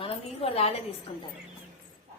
మనం తీసుకోవాలి ఆడే తీసుకుంటారు.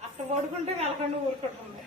అక్కడ పడుకుంటే వెళ్ళకుండా ఊరుకుంటుంది.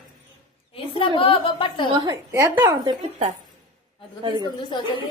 వేద్దాం తెప్పిస్తా. తీసుకుని చూసావా చెల్లి?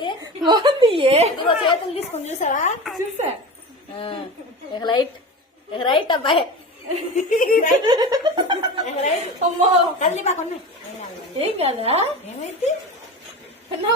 చేతులు తీసుకుని చూసావా? చూసా. ఇక రైట్ అబ్బాయి. అమ్మో కల్లి బాగున్నా. ఏం కాదా? ఏమైంది?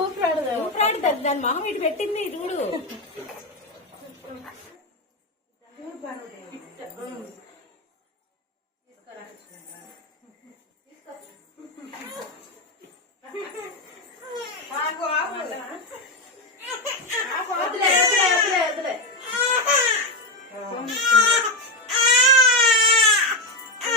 ఊపిరాడుతుంది. దాని మొహం ఇటు పెట్టింది చూడు.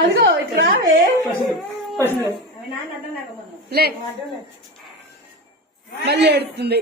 అదిగో ఇట్లా రావే. మళ్ళీ ఎడుతుంది.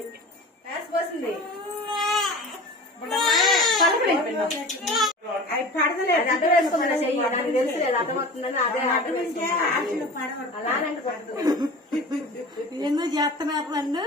ఎందుకు చేస్తున్నారు నన్ను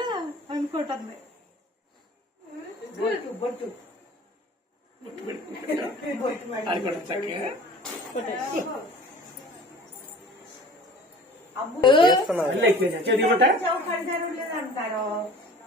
అనుకుంటుంది.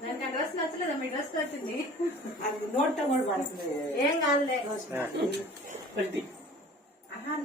దానికి ఆ డ్రెస్ నచ్చలేదా? మీ డ్రెస్ వచ్చింది. నోట్లో కూడా పడుతుంది. ఏం కాదులే. నోట్లో పడుతుంది.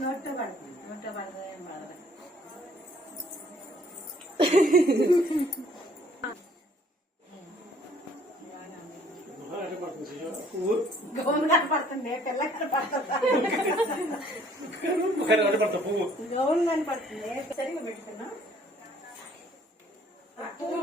నోట్లో పడుతుంది. ఏం పడదు. గౌన్ కనపడుతుంది. పిల్ల కనపడుతుంది. గౌన్ కనపడుతుంది. సరిగా పెట్టుకున్నా.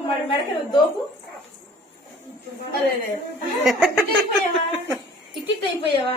మరి మెడకలు దోపు. అదే టికెట్ అయిపోయావా?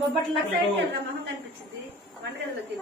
బొబ్బట్లు సైడ్కి వెళ్దా? మొహం కనిపించింది. వంటగదిలోకి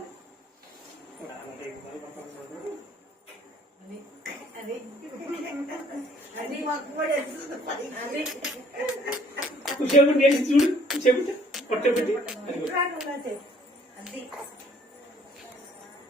వెళ్ళి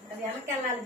అది వెనక్కి వెళ్ళాలి.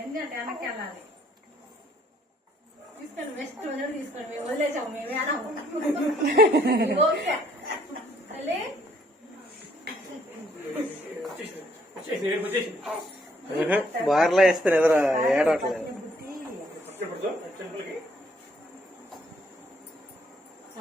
అంటే వెనక్కి వెళ్ళాలి. తీసుకోండి. బెస్ట్ వదిలి తీసుకోండి. మేము వదిలేసాము. మేమేనా ఓకే తల్లి. బార్లా వేస్తే ఎదురు ఏడవట్లేదు.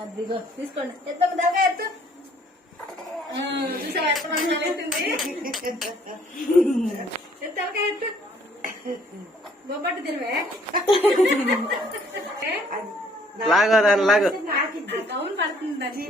అదిగో తీసుకోండి. ఎత్తమ్మ దాకా ఎత్తు. చూసావా ఎంత మంది ఎత్తుంది? ఎత్తవగా ఎత్తు. బొబ్బట్టు తినవే. లాగో దాన్ని లాగో. గౌన్ పడుతుంది దాన్ని.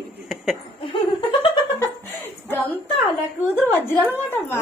గంతా నా కూతురు వజ్రాలన్నమాటమ్మా.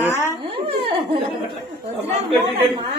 వజ్రాలన్నమాటమ్మా.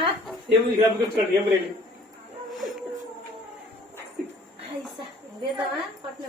ఇదేదామా పట్టిన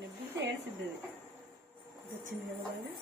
నెబ్బితే ఏడ్చిద్ది. వచ్చింది కదా బాగా.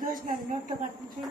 దోశ నోట్లో పట్టించి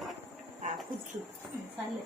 కూర్చు. సర్లే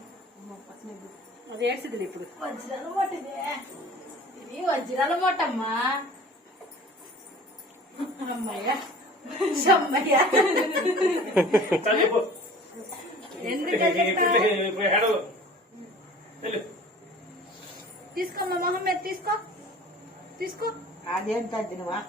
అది ఏడ్చిద్ది. ఇప్పుడు వజ్రాల మూట ఇదే. ఇది వజ్రాల మూటమ్మా. అమ్మయ్య అమ్మయ్య. ఎందుకు తీసుకోమ్మా మొహం మీద తీసుకో. తీసుకో. అదేంట తినవా?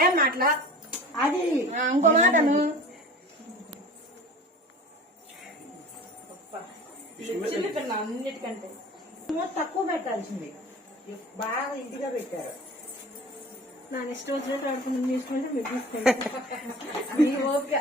ఏం మాటలా? అది ఇంకో మాటను చిన్న అన్నిటికంటే తక్కువ పెట్టాల్సింది. బాగా ఇంటిగా పెట్టారు. నా ఇష్టం వచ్చినట్టు ఆడుకుని తీసుకుంటే మీరు తీసుకోండి. మీ ఓపిక.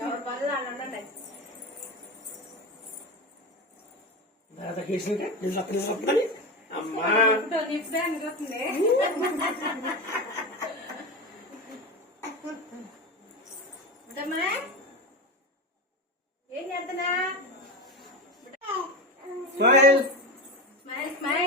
ఎవరి పనులు అలా ఉండండి. అమ్మా నీకు దాన్ని వస్తుంది అమ్మా ఏం చేస్తున్నా స్మైల్ స్మైల్ స్మైల్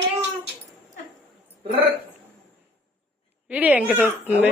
వీడియో ఎంక చూస్తుంది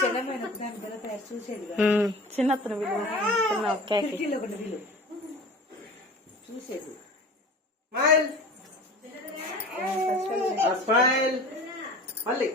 చిన్నమైన చూసేది చిన్నతను వీళ్ళు చిన్న కేక్ కిటికీలో ఒకటి వీళ్ళు చూసేది స్మైల్ స్మైల్ మళ్ళీ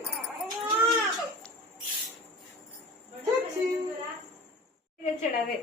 తెచ్చాడు అదే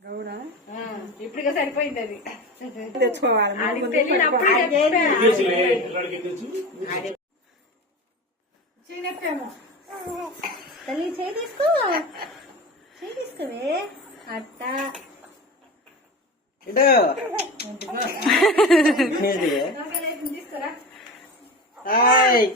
అవునా ఇప్పుడుగా సరిపోయింది అది తెచ్చుకోవాలి ఆడికి తెలియనప్పుడు చిన్నప్పేమో తల్లి చేయి తీసుకో చేయి తీసుకోవే అట్ట ఇటు తీసుకురా హాయ్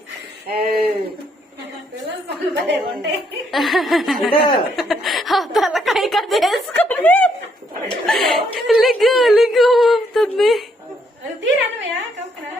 పిల్లలు పనులు భలే ఉంటాయి ఇటు తలకాయ కథ వేసుకొని లిగ్గు లిగ్గు ఊపుతుంది. అది తీరనవయ్యా కంపనా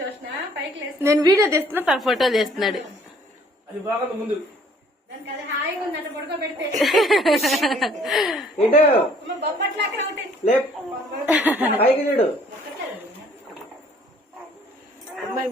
చూసిన పైకి లేసి నేను వీడియో తీస్తున్నా తన ఫోటో తీస్తున్నాడు. దానికి అది హాయిగా ఉందంట పడుకోబెడితే ఇటు బొమ్మట్లాగా అవుతాయి లేప్ పైకి చూడు అమ్మాయి